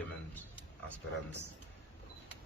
Parliament, aspirants,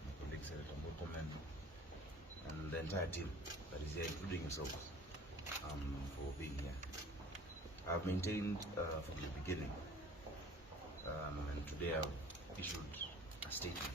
my colleagues, Senator Mokomen, and the entire team that is here, including yourselves, for being here. I've maintained from the beginning, and today I've issued a statement,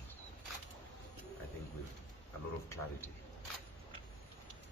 I think with a lot of clarity,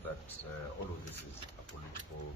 that all of this is a political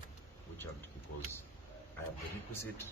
witch hunt because I have the requisite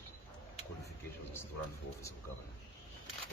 qualifications to run for office of governor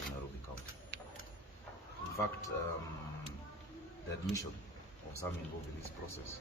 in Nairobi County. In fact, the admission of some involved in this process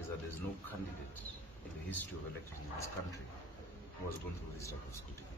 is that there's no candidate in the history of elections in this country who has gone through this type of scrutiny.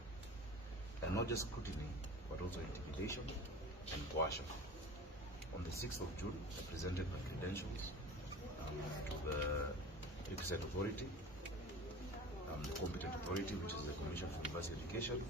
And not just scrutiny, but also intimidation and coercion. On the 6th of June, I presented my credentials to the requisite authority, the competent authority, which is the Commission for University Education.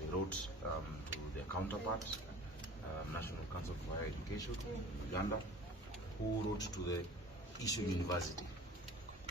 They wrote to their counterpart, National Council for Higher Education in Uganda, who wrote to the issuing university,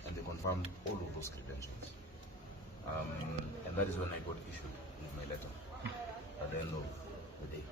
and they confirmed all of those credentials. And that is when I got issued with my letter at the end of the day.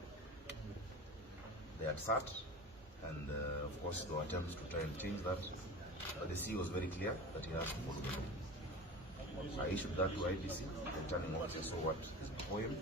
They had sat, and of course there were attempts to try and change that, but the CEO was very clear that he has to follow the law. I issued that to IBC, the returning officer saw what is before him,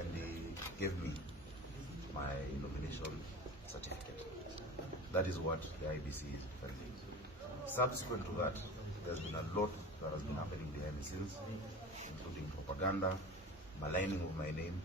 and they gave me my nomination certificate. That is what the IBC is defending. Subsequent to that, there's been a lot that has been happening behind the scenes, including propaganda, maligning of my name,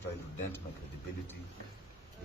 trying to dent my credibility,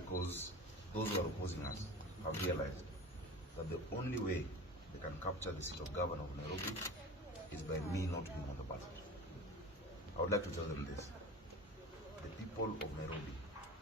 because those who are opposing us have realized that the only way they can capture the seat of governor of Nairobi is by me not being on the ballot. I would like to tell them this. The people of Nairobi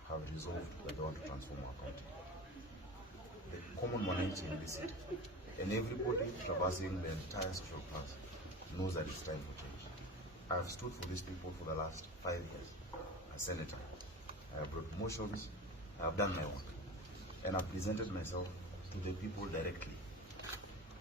have resolved that they want to transform our country. The common mwananchi in this city, and everybody traversing the entire social class, knows that it's time for change. I have stood for these people for the last 5 years as senator. I have brought motions, I have done my work, and I've presented myself to the people directly.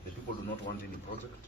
The people do not want any project,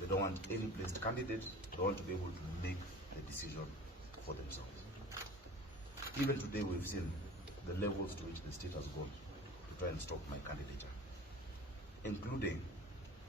they don't want any placed candidate, they want to be able to make the decision for themselves. Even today we've seen the levels to which the state has gone to try and stop my candidature, including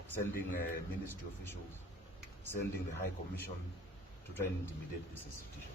sending ministry officials, sending the High Commission to try and intimidate this institution.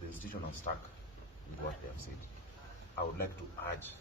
The institution has stuck with what they have said. I would like to urge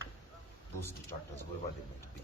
those detractors, whoever they might be,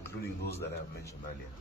including those that I have mentioned earlier,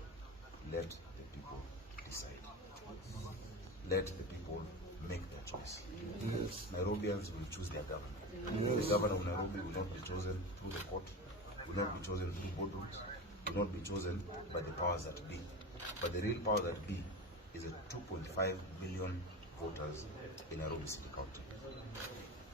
let the people decide. Let the people make their choice. Yes. Nairobians will choose their governor. Yes. The governor of Nairobi will not be chosen through the court, will not be chosen through boardrooms, will not be chosen by the powers that be. But the real power that be is the 2.5 million voters in Nairobi City County.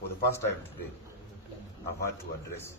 For the first time today, I've had to address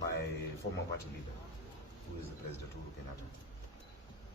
my former party leader, who is the President Uhuru Kenyatta.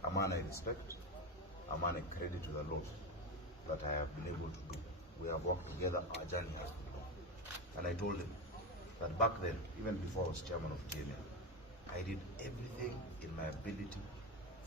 A man I respect, a man I credit to the Lord that I have been able to do. We have worked together, our journey has been long. And I told him that back then, even before I was chairman of TNL, I did everything in my ability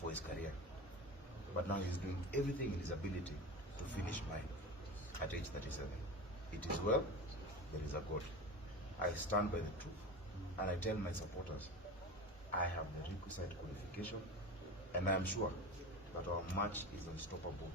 for his career. But now he's doing everything in his ability to finish mine at age 37. It is well, there is a God. I stand by the truth, and I tell my supporters, I have the requisite qualification, and I am sure that our march is unstoppable,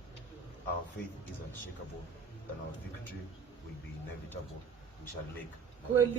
our faith is unshakable, and our victory will be inevitable. We shall make Thank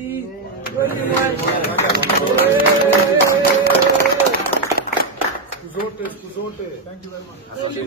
you very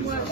much.